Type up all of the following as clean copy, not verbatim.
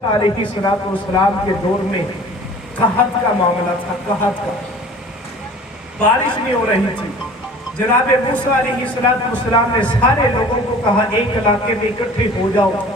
علیہ السلام کے دور میں قحط کا معاملہ تھا، قحط کا، بارش نہیں ہو رہی تھی۔ جناب موسیٰ علیہ السلام نے سارے لوگوں کو کہا ایک علاقے میں اکٹھے ہو جاؤ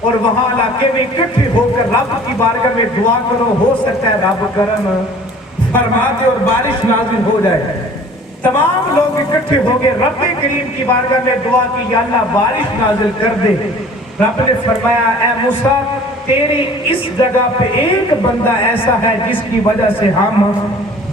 اور وہاں علاقے میں اکٹھے ہو کر رب کی بارگاہ میں دعا کرو، ہو سکتا ہے رب کرم فرما دے اور بارش نازل ہو جائے۔ تمام لوگ اکٹھے ہو گئے، رب کریم کی بارگاہ میں دعا کی، یا اللہ بارش نازل کر دے۔ رب نے فرمایا اے موسیٰ تیری اس جگہ پہ ایک بندہ ایسا ہے جس کی وجہ سے ہم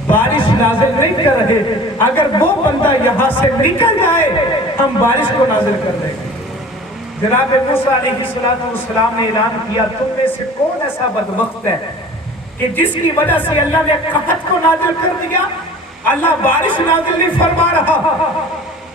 بارش نازل نہیں کر رہے، اگر وہ بندہ یہاں سے نکل جائے ہم بارش کو نازل کر دیں گے۔ جناب موسیٰ علیہ السلام نے اعلان کیا تم میں سے کون ایسا بدبخت ہے کہ جس کی وجہ سے اللہ نے قحط کو نازل کر دیا، اللہ بارش نازل نہیں فرما رہا۔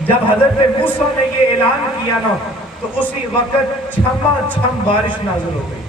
جب حضرت موسیٰ نے یہ اعلان کیا نا تو اسی وقت چھما چھم بارش نازل ہو گئی۔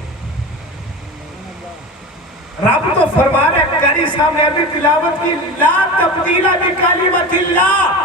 رب تو فرما رہے قاری صاحب نے ابھی تلاوت کی، لا تبدیل لکلمات اللہ،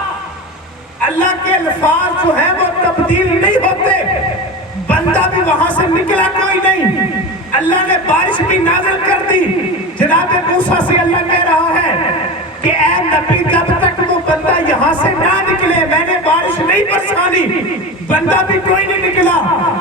اللہ کے الفاظ جو ہیں وہ تبدیل نہیں ہوتے۔ بندہ بھی وہاں سے نکلا کوئی نہیں، اللہ نے بارش بھی نازل کر دی۔ جناب موسیٰ سے اللہ کہہ رہا ہے کہ اے نبی جب تک وہ بندہ یہاں سے نہ نکلے میں نے بارش نہیں برسانی۔ بندہ بھی کوئی نہیں نکلا،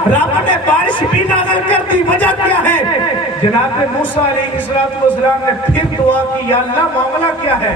رب نے بارش بھی نازل کر دی۔ وجہ کیا ہے؟ جناب موسیٰ علیہ السلام نے پھر دعا کی، یا اللہ معاملہ کیا ہے؟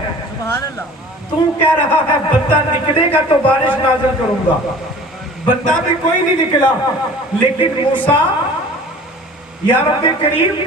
تو کہہ رہا ہے بندہ نکلے گا تو بارش نازل کروں گا، بندہ بھی کوئی نہیں نکلا۔ لیکن موسیٰ یا رب کریم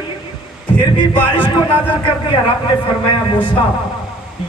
پھر بھی بارش کو نازل کر دیا۔ رب نے فرمایا موسیٰ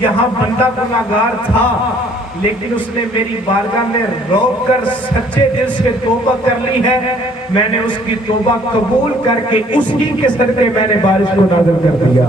یہاں بندہ گناہگار تھا لیکن اس نے میری بارگاہ میں روک کر سچے دل سے توبہ کر لی ہے، میں نے اس کی توبہ قبول کر کے اسی کے صدقے میں نے بارش کو نازل کر دیا۔